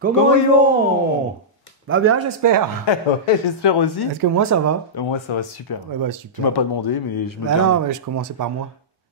Comment ils vont? Bah bien, j'espère. Ouais, j'espère aussi. Est-ce que moi, ça va? Moi, ça va super. Ouais, bah, super. Tu m'as pas demandé, mais je me Bah permets. non, mais je commençais par moi.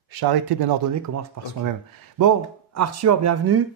Charité bien ordonnée commence par soi-même. Bon, Arthur, bienvenue.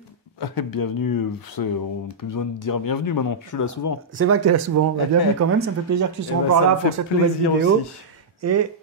Bienvenue. On n'a plus besoin de dire bienvenue maintenant. Je suis là souvent. C'est vrai que tu es là souvent. Bah, bienvenue quand même, ça me fait plaisir que tu sois encore là pour cette nouvelle vidéo. Aussi. Et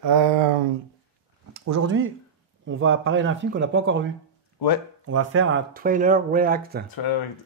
aujourd'hui, on va parler d'un film qu'on n'a pas encore vu. Ouais. On va faire un trailer react.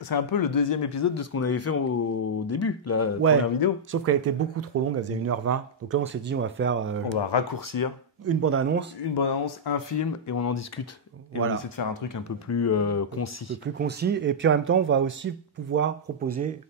C'est un peu le deuxième épisode de ce qu'on avait fait au début, la Ouais. première vidéo. Sauf qu'elle était beaucoup trop longue, elle faisait 1h20. Donc là, on s'est dit, on va faire On va raccourcir une bande-annonce. une bonne annonce, un film, et on en discute. Et Voilà. on essaie de faire un truc un peu plus concis. Un peu plus concis. Et puis en même temps, on va aussi pouvoir proposer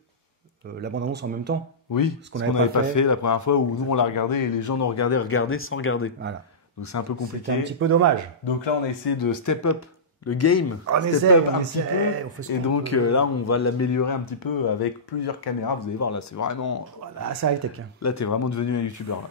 la bande-annonce en même temps. Oui, Ce qu'on ce avait qu'on n'avait pas pas fait. fait la première fois où nous on l'a regardé et les gens nous regardaient sans regarder. Voilà. Donc c'est un peu C'était compliqué. un petit peu dommage. Donc là on a essayé de step up le game. On step essaie, up on un essaie, petit peu. on fait ce Et qu'on donc peut. là on va l'améliorer un petit peu avec plusieurs caméras. Vous allez voir là c'est vraiment... Voilà, c'est high-tech. Hein. Là t'es vraiment devenu un youtubeur là.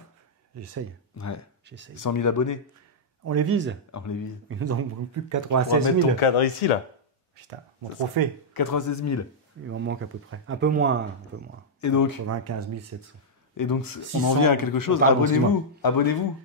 J'essaye. Ouais. J'essaye. 100 000 abonnés. On les vise. On les vise. Ils nous en manquent plus que On va 96 mettre 000. ton cadre ici là. Putain, mon Ça, trophée. 96 000. Il m'en manque à peu près. Un peu moins. Un peu moins. Et donc, 95 700. on 600. en vient à quelque chose. Pardon, Abonnez-vous. Abonnez-vous.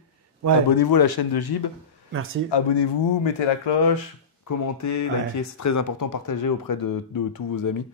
Ouais, Abonnez-vous à la chaîne de Gib. merci. Abonnez-vous, mettez la cloche, commentez, Ouais. likez, c'est très important, partagez auprès de tous vos amis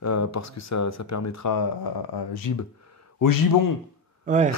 parce que ça permettra à Gib, au Gibon, Ouais,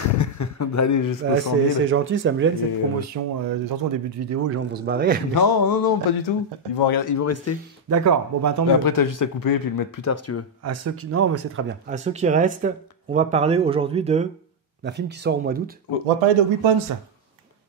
d'aller jusqu'au bah, 100 000. c'est gentil, ça me gêne Et, cette promotion. Surtout en début de vidéo, les gens vont se barrer. Non, pas du tout. Ils vont rester. D'accord, bon bah tant Et mieux. après, tu as juste à couper et puis le mettre plus tard si tu veux. À ceux qui... Non, mais c'est très bien. À ceux qui restent, on va parler aujourd'hui d'un film qui sort au mois d'août. Oh. On va parler de Weapons.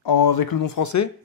Avec le nom français,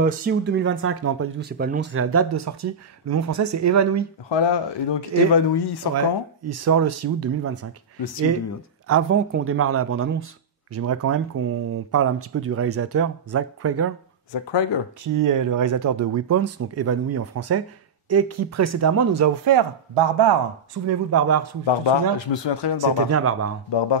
6 août 2025. Non, pas du tout, c'est pas le nom, c'est la date de sortie. Le nom français, c'est Évanoui. voilà, et donc Et- Évanoui, il sort Ouais, quand il sort le 6 août 2025. Le 6 Et- 2020. Avant qu'on démarre la bande-annonce, j'aimerais quand même qu'on parle un petit peu du réalisateur, Zach Cregger, Zach Cregger. qui est le réalisateur de Weapons, donc Évanoui en français, et qui précédemment nous a offert Barbare. Souvenez-vous de Barbare. Tu te souviens Barbare, je me souviens très bien de Barbare. C'était bien Barbare. Hein. Barbare,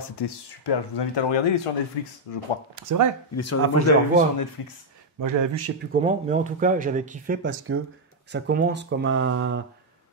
c'était super. Je vous invite à le regarder. Il est sur Netflix, je crois. C'est vrai. Il est sur Ah, Moi, faut je que je l'avais le vu revoie. sur Netflix. Moi, je l'avais vu, je sais plus comment, mais en tout cas, j'avais kiffé parce que ça commence comme un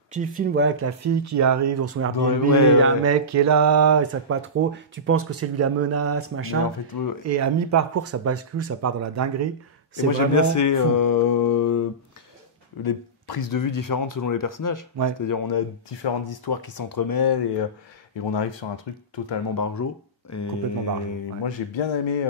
petit film, voilà, avec la fille qui arrive dans son Airbnb, Ouais, il y a un ouais. mec qui est là, il ne sait pas trop, tu penses que c'est lui la menace, machin, Mais en fait, ouais. et à mi-parcours, ça bascule, ça part dans la dinguerie. Et moi j'aime bien vraiment fou. les prises de vue différentes selon les personnages. Ouais. C'est-à-dire on a différentes histoires qui s'entremêlent et on arrive sur un truc totalement barjot. Et Complètement barjot, et ouais. moi j'ai bien aimé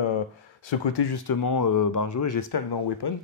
ce côté justement barjot et j'espère que dans Weapon,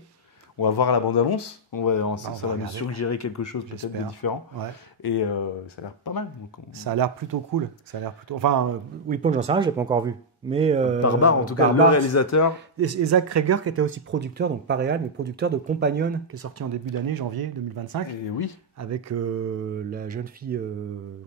on va voir la bande-annonce. Ça va va nous regarder. suggérer quelque chose peut-être de J'espère. différent. Ouais. Et ça a l'air pas mal. Donc Ça a l'air plutôt cool. Ça a l'air plutôt... Enfin, Weapon, j'en sais rien, je l'ai pas encore vu. Mais, Barbare en tout cas, le Barbare, réalisateur. Et Zach Cregger qui était aussi producteur, donc pas réal, mais producteur de Companion, qui est sorti en début d'année, janvier 2025, Et oui. avec la jeune fille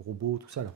robot, tout ça là.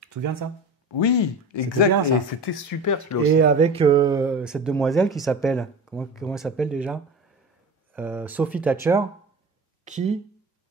Tu te souviens de ça? Oui, C'était exact. bien, ça. Et c'était super celui-là aussi. Et avec cette demoiselle qui s'appelle, comment elle s'appelle déjà? Sophie Thatcher, qui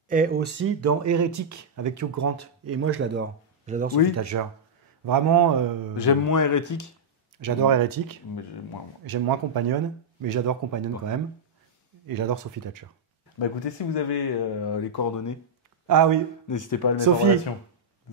est aussi dans Hérétique avec Hugh Grant. Et moi je l'adore. J'adore Sophie Oui. Thatcher. Vraiment, J'aime moins Hérétique. j'adore Hérétique. Mais j'aime moins. J'aime moins Companion, mais j'adore Companion quand même. Et j'adore Sophie Thatcher. Bah écoutez, si vous avez les coordonnées, Ah oui, n'hésitez pas à le mettre Sophie. en relation.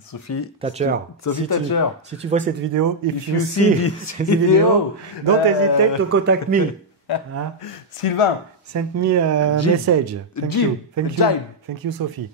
Sophie Thatcher. Sophie Si tu- Thatcher. Si tu vois cette vidéo, If you see cette this vidéo, video, don't hesitate to contact me. Hein? Sylvain. Send me a Jim. message. Thank Jim. you. Thank you. Jim. Thank you, Sophie.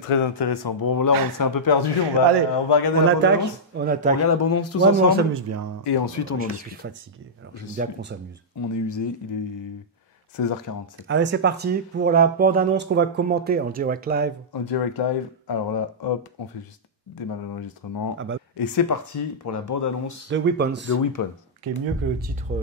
Très intéressant. Bon, là, on s'est un peu perdu. On va, Allez, on va regarder On la attaque. bande-annonce. On On attaque. regarde l'abondance tous Ouais, mais on ensemble. s'amuse bien. Et ensuite, on en Je suis discute. fatigué. Alors, Je j'aime bien suis- qu'on s'amuse. On est usé. Il est 16h47. Allez, c'est parti pour la bande-annonce qu'on va commenter en direct live. En direct live. Alors là, hop, on fait juste démarrer l'enregistrement. Ah bah, Et c'est parti pour la bande-annonce The Weapons, de Weapon. qui est mieux que le titre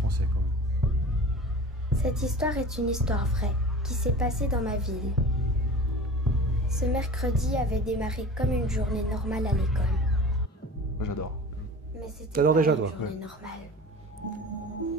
français quand même. Cette histoire est une histoire vraie qui s'est passée dans ma ville. Ce mercredi avait démarré comme une journée normale à l'école. Moi, j'adore. Mais c'était T'adores pas déjà, une toi, journée ouais. normale.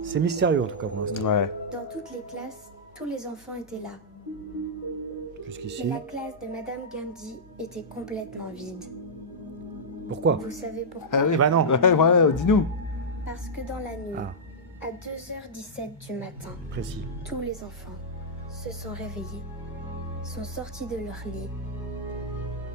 C'est mystérieux en tout cas pour l'instant. Ouais. Dans toutes les classes, tous les enfants étaient là. Jusqu'ici. Mais la classe de Madame Gandhi était complètement vide. Pourquoi? Vous savez pourquoi? Ah oui. Bah non. Ouais, dis-nous. Parce que dans la nuit, Ah, à 2h17 du matin, précis. tous les enfants se sont réveillés. sont sortis de leur lit,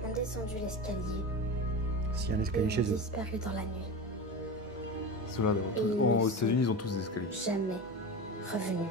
ont descendu l'escalier S'il y a un et escalier ont chez eux. disparu dans la nuit. Ceux-là, Et ils aux ne États-Unis, ils ont tous des escaliers. Jamais revenus.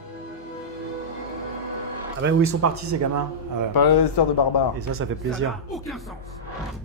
Ah ben où ils sont partis ces gamins? Ah ouais. Par la histoire de barbare. Et ça fait Ça plaisir. n'a aucun sens.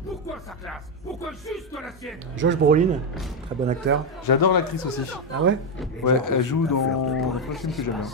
Pourquoi sa classe? Pourquoi juste la sienne? Josh Brolin, très bon acteur. J'adore l'actrice aussi. Ah ouais? Ouais, elle joue dans un film que j'aime bien.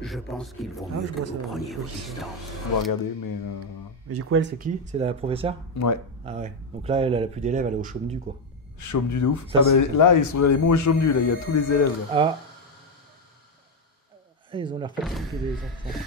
Je pense qu'il vaut Ah, mieux je que vois vous ça. preniez vos distances. On va regarder, mais... Mais du coup, elle, c'est qui? C'est la professeure? Ouais. Ah ouais. Donc là, elle a plus d'élèves, elle est au chaume du quoi. Chaume du de ouf. Ça, Ah, c'est- bah, là, ils sont allés au chaume du, là. Il y a tous les élèves, là. Ah. Ah, ils ont l'air fatigués les enfants.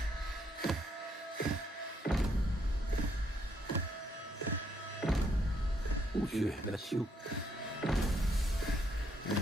Monsieur, monsieur.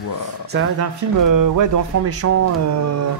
Waouh. C'est un film ouais, d'enfants méchants. Un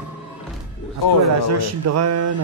Oh peu à là la là, The ouais. Children.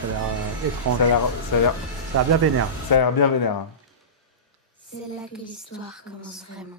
Ça a l'air étrange. Ça a l'air Ça a l'air bien vénère. bien vénère. Hein. C'est là que l'histoire commence vraiment.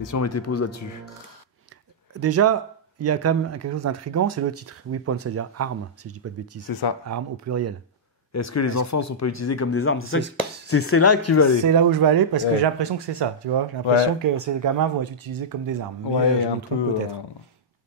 Et si on mettait pause là-dessus? Déjà, il y a quand même quelque chose d'intriguant, c'est le titre. Weapon, c'est-à-dire arme, si je dis pas de bêtises. C'est ça. Arme au pluriel. Est-ce que les enfants sont pas utilisés comme des armes? C'est là que tu veux aller. C'est là où je vais aller parce que Ouais. j'ai l'impression que c'est ça, tu vois. J'ai l'impression que ces gamins vont être utilisés comme des armes. Mais Ouais, je un me trompe peu. peut-être.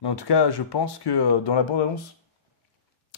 Mais en tout cas, je pense que dans la bande-annonce,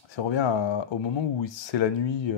ça revient au moment où c'est la nuit.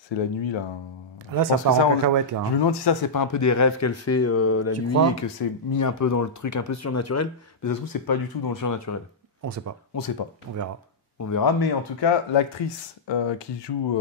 C'est la nuit, là. Là, Je ça pense part que en on- cacahuète, là. Je me demande si ça, c'est pas un peu des rêves qu'elle fait la Tu nuit crois et que c'est mis un peu dans le truc un peu surnaturel. Mais ça se trouve, c'est pas du tout dans le surnaturel. On sait pas, On sait pas. on verra. On verra. Mais en tout cas, l'actrice qui joue,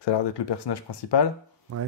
ça a l'air d'être le personnage principal. Ouais.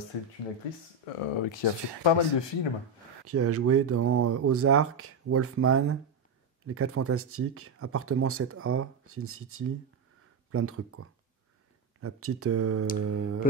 C'est une actrice qui a fait pas mal de films. Qui a joué dans Ozark, Wolfman, Les 4 Fantastiques, Appartement 7A, Sin City, plein de trucs, quoi. La petite. Plein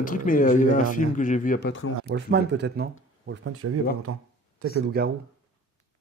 de trucs, mais il y Julia avait un Garner. film que j'ai vu il y a pas très longtemps. Wolfman, peut-être, non? Wolfman, tu l'as vu il y a pas Ouais. longtemps. Peut-être le loup-garou.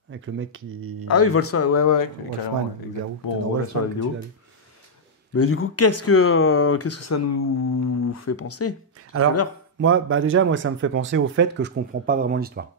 Avec le mec qui. Ah oui, vole ça, ouais, carrément, Wolfman, ouais, le loup-garou. Bon, C'est on dans revient sur la Wolfman que vidéo. tu l'as vu. Mais du coup, qu'est-ce que ça nous fait penser? Alors, moi, bah déjà, moi, ça me fait penser au fait que je comprends pas vraiment l'histoire.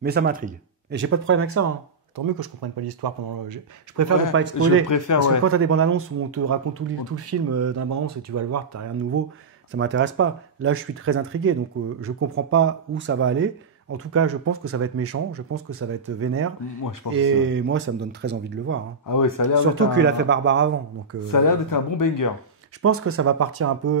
Mais ça m'intrigue. Et j'ai pas de problème avec ça, hein. Tant mieux que je comprenne pas l'histoire pendant le. Je préfère Ouais, ne pas être spoilé. je préfère, Parce que ouais. quand tu as des bandes annonces où on te raconte tout le film dans la bande annonce et tu vas le voir, tu rien de nouveau, ça m'intéresse pas. Là, je suis très intrigué, donc je comprends pas où ça va aller. En tout cas, je pense que ça va être méchant, je pense que ça va être vénère. Moi, je pense que c'est... Et moi, ça me donne très envie de le voir, hein. Ah ouais, ça a l'air Surtout d'être qu'il un- a fait Barbare avant. Donc, Ça a l'air d'être un bon banger. je pense que ça va partir un peu,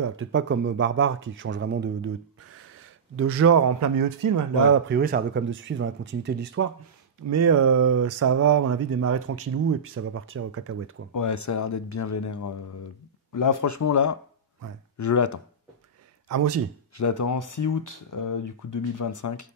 peut-être pas comme Barbare qui change vraiment de genre en plein milieu de film. Là, Ouais. a priori, ça va quand même de suivre dans la continuité de l'histoire. Mais ça va, à mon avis, démarrer tranquillou et puis ça va partir au cacahuète, quoi. Ouais, ça a l'air d'être bien vénère. Là, franchement, là, Ouais. je l'attends. Ah, moi aussi. Je l'attends 6 août, du coup, 2025.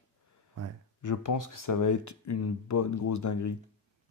Ouais. Je pense que ça va être une bonne grosse dinguerie.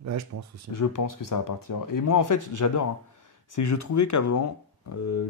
Ouais, je pense aussi. Je pense que ça va partir. Et moi, en fait, j'adore. Hein. C'est que je trouvais qu'avant,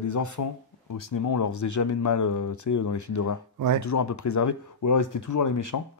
les enfants, au cinéma, on leur faisait jamais de mal, tu sais, dans les films d'horreur. Ils Ouais. étaient toujours un peu préservés. Ou alors, ils étaient toujours les méchants.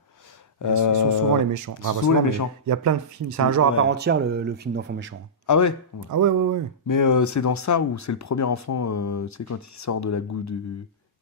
Ils sont souvent les méchants. ils sont pas souvent les mais méchants. Il y a plein de films. C'est un genre à part Ouais. entière, le film d'enfants méchants. Ah ouais. Ah ouais, ouais, ouais. Mais c'est dans ça où c'est le premier enfant, tu sais, quand il sort de la goutte,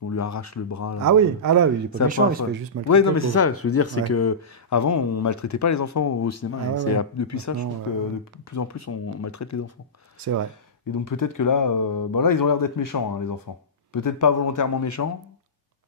on lui arrache le bras. Là. Ah oui, ah là, il est pas C'est la méchant, il se première fait juste fois. maltraiter. Ouais, non, mais c'est quoi. ça. Je veux dire, c'est Ouais. que avant, on maltraitait pas les enfants au cinéma. Ah Et ouais, c'est ouais. depuis ça, je trouve Maintenant, que de plus en plus, on maltraite les enfants. C'est vrai. Et donc peut-être que là, bon, là, ils ont l'air d'être méchants, hein, les enfants. Peut-être pas volontairement méchants,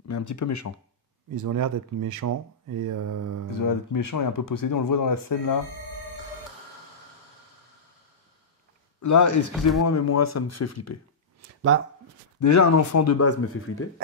mais un petit peu méchants. Ils ont l'air d'être méchants et. Ils ont l'air d'être méchants et un peu possédés. On le voit dans la scène là. Là, excusez-moi, mais moi, ça me fait flipper. Bah, Déjà, un enfant de base me fait flipper.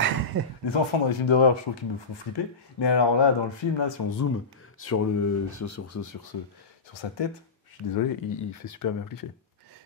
Les enfants dans les films d'horreur, je trouve qu'ils me font flipper. Mais alors là, dans le film, là, si on zoome sur sa tête, je suis désolé, il fait super bien flipper.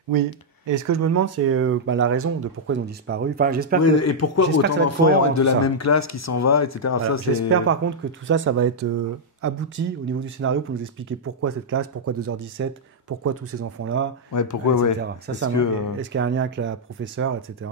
oui. Et ce que je me demande, c'est la raison de pourquoi ils ont disparu. Enfin, j'espère Oui, que. et pourquoi j'espère que autant ça va être d'enfants cohérent, de tout la ça. même classe qui s'en va, etc. Voilà, Ça, c'est- j'espère par contre que tout ça, ça va être abouti au niveau du scénario pour nous expliquer pourquoi cette classe, pourquoi 2h17, pourquoi tous ces enfants-là, Ouais, pourquoi, ouais. etc. Ça, Est-ce ça que, est-ce qu'il y a un lien avec la professeure, etc.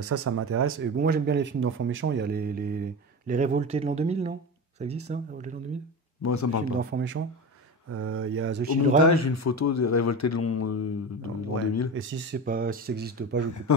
Ça m'intéresse. Et bon, moi, j'aime bien les films d'enfants méchants. Il y a les Révoltés de l'an 2000, non? Ça existe, ça, Révoltés de l'an 2000? Moi, ça me Les parle films pas. d'enfants méchants. Il y a The Au Children. montage, une photo des révoltés de l'an Ouais. 2000. Et si ça n'existe pas, je coupe.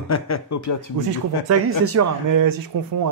Au pire, tu Ou si je confonds. Ça existe, c'est sûr, hein, mais si je confonds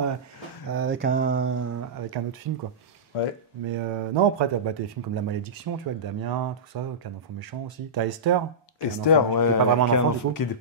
avec un autre film, quoi. Ouais. Mais non, après, t'as des films comme La Malédiction, tu vois, avec Damien, tout ça, qui est un enfant méchant aussi. T'as Esther. Qui est un Esther, enfant- ouais. qui est pas vraiment qui est un enfant, du coup.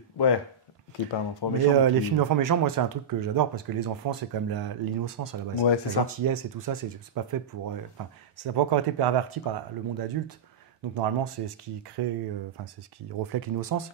Qui est pas un enfant Mais méchant. les qui- films d'enfants méchants, moi, c'est un truc que j'adore parce que les enfants, c'est quand même l'innocence à la base. Ouais, La c'est ça. gentillesse et tout ça, c'est pas fait pour. Enfin, ça n'a pas encore été perverti par le monde adulte. Donc, normalement, c'est ce qui crée. Enfin, c'est ce qui reflète l'innocence.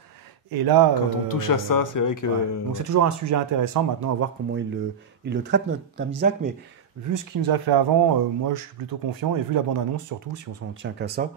Et là. Quand on touche à ça, c'est vrai que. ouais. Donc, c'est toujours un sujet intéressant. Maintenant, à voir comment il le traite, notre ami Isaac. Mais vu ce qu'il nous a fait avant, moi, je suis plutôt confiant. Et vu la bande-annonce, surtout, si on s'en tient qu'à ça.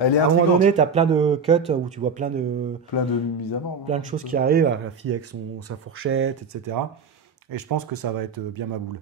Elle est à un moment intrigante. donné, tu as plein de cuts où tu vois plein de mises à mort. plein de choses qui arrivent, la fille avec sa fourchette, etc. Et je pense que ça va être bien ma boule.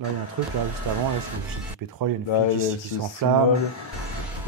Là, il y a un truc, là, juste avant, là, c'est du pétrole, il y a une Bah, fille elle qui se s'enflamme. s'immole,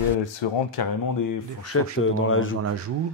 et elle se rentre carrément des fourchettes dans la joue.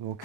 Donc,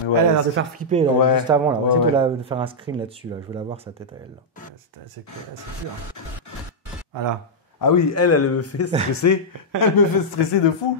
Mais ouais, elle a l'air de faire flipper, là, Ouais. juste avant. Là. On va Ouais, essayer ouais. de faire un screen là-dessus. Là. Je veux la voir, sa tête à elle. Là. C'est dur. Voilà. Ah oui, elle me fait stresser. Elle me fait stresser de fou.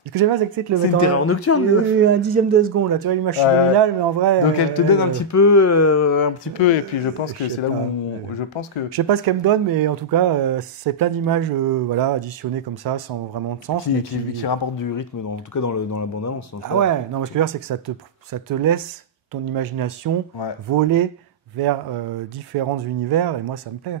Ce que j'aime bien, c'est que tu sais, te le C'est mettre une en- terreur nocturne. Un dixième de seconde, là. Tu vois l'image subliminale, mais en vrai. Donc elle te donne un petit peu, et puis je pense que Je sais c'est là pas. où je pense que Je sais pas ce qu'elle me donne, mais en tout cas, c'est plein d'images voilà, additionnées comme ça, sans vraiment de sens. mais qui rapporte du rythme, en tout cas dans la bande-annonce. Ah ouais, non, mais ce que je veux dire, c'est que ça te laisse ton imagination Ouais. voler vers différents univers, et moi, ça me plaît.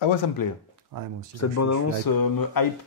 Ah ouais, ça me plaît. Ouais, moi aussi, Cette je suis bande-annonce hype. me hype.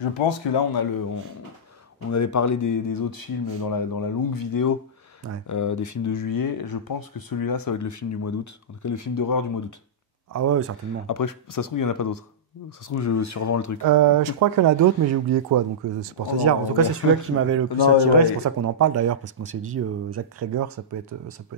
Je pense que là, on avait parlé des autres films dans la longue vidéo Ouais. des films de juillet. Je pense que celui-là, ça va être le film du mois d'août. En tout cas, le film d'horreur du mois d'août. Ah ouais, certainement. Après, ça se trouve, il n'y en a pas d'autres. Ça se trouve, je survends le truc. Je crois qu'il y en a d'autres, mais j'ai oublié quoi, donc c'est pour te Oh dire. non, En tout cas, non. c'est celui-là qui m'avait le plus Non, attiré, ouais. c'est pour ça qu'on en parle d'ailleurs, parce qu'on s'est dit, Zach Cregger, ça peut être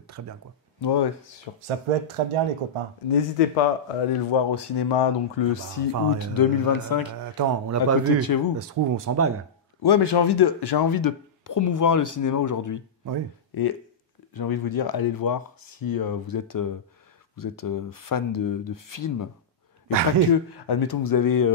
très bien, quoi. Ouais, c'est sûr. Ça peut être très bien, les copains. N'hésitez pas à aller le voir au cinéma, donc le 6 août 2025. Attends, on l'a à pas côté vu. de chez vous. Ça se trouve, on s'emballe. Ouais, mais j'ai envie de promouvoir le cinéma aujourd'hui. Oui. Et j'ai envie de vous dire, allez le voir si vous êtes fan de films. Et pas que. Admettons que vous avez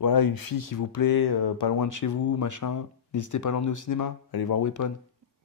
voilà, une fille qui vous plaît, pas loin de chez vous, machin. N'hésitez pas à l'emmener au cinéma. Allez voir Weapon.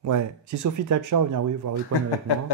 Ouais. Si Sophie Thatcher vient voir Weapon avec moi.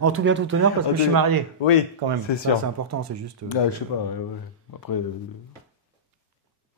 En tout bien, tout honneur, parce que je suis marié. Oui, Quand même. c'est Ça, sûr. c'est important, c'est juste. Ah, je sais pas. Ouais. Après.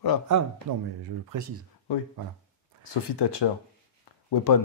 Voilà. Ah, non, mais je le précise. Oui. Voilà. Sophie Thatcher. Weapon.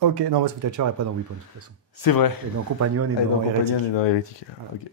Ok, non, Sophie Thatcher n'est pas dans Weapon, de toute façon. C'est vrai. Et dans Compagnon et Elle est dans dans Hérétique. Compagnon et dans Hérétique. Ok.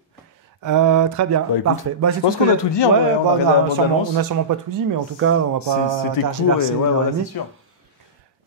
Très bien, Bah, écoute, parfait. Bah, c'est je pense tout qu'on ce a que- tout dit, en Ouais, vrai, on a bah, regardé la bande-annonce. on a sûrement pas tout dit, mais en tout cas, on va pas C'était court tergiverser et une ouais, heure voilà, et c'est demie. sûr.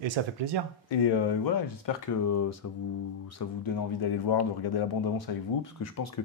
Et ça fait plaisir. Et voilà, j'espère que ça vous donne envie d'aller le voir, de regarder la bande-annonce avec vous, parce que je pense que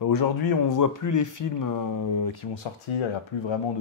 aujourd'hui, on ne voit plus les films qui vont sortir, il n'y a plus vraiment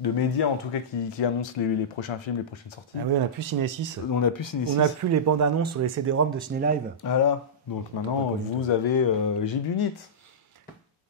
de médias, en tout cas, qui annoncent les prochains films, les prochaines sorties. Ah oui, on n'a plus Ciné 6. On n'a plus Ciné On n'a plus les bandes annonces sur les CD-ROM de Ciné Live. Voilà, donc maintenant, pas vous avez Gibunit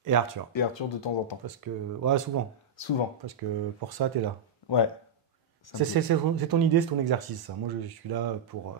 Et Arthur. et Arthur de temps en temps. Parce que, ouais, souvent. Souvent. Parce que pour ça, t'es là. Ouais. C'est ton idée, c'est ton exercice, ça. Moi, je suis là pour.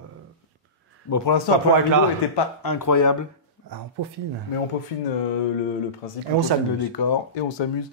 Bon, pour l'instant, Pas pour la être vidéo là. n'était pas incroyable, Ah, on peaufine. mais on peaufine le principe, Et on peaufine le s'amuse. décor, et on s'amuse,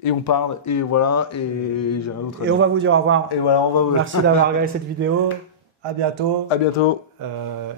et on parle, et voilà, et j'ai un autre Et on va vous dire au revoir. Et voilà, on va Merci d'avoir regardé cette vidéo. À bientôt. À bientôt.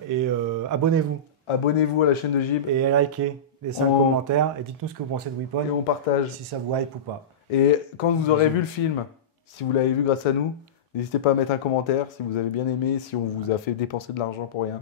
Et abonnez-vous. Abonnez-vous à la chaîne de Gib Et likez, laissez un On- commentaire et dites-nous ce que vous pensez de et Weapon, on partage. si ça vous hype ou pas. Et quand vous aurez vu le film, si vous l'avez vu grâce à nous, n'hésitez pas à mettre un commentaire si vous avez bien aimé, si on vous a fait dépenser de l'argent pour rien.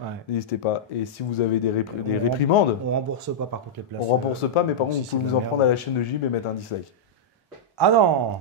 Ouais. N'hésitez pas. Et si vous avez des On réprimandes, On rembourse pas par contre les places. on rembourse pas, mais par donc contre, si vous pouvez c'est vous de en la prendre à la chaîne de Gib et mettre un dislike. Ah non.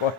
Ouais.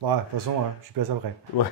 Ouais, de toute façon, je suis pas après. Ouais.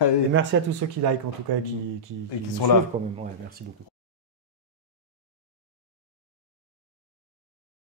Et Allez. merci à tous ceux qui like en tout cas et qui qui nous sont suivent là. quand même. Ouais, merci beaucoup.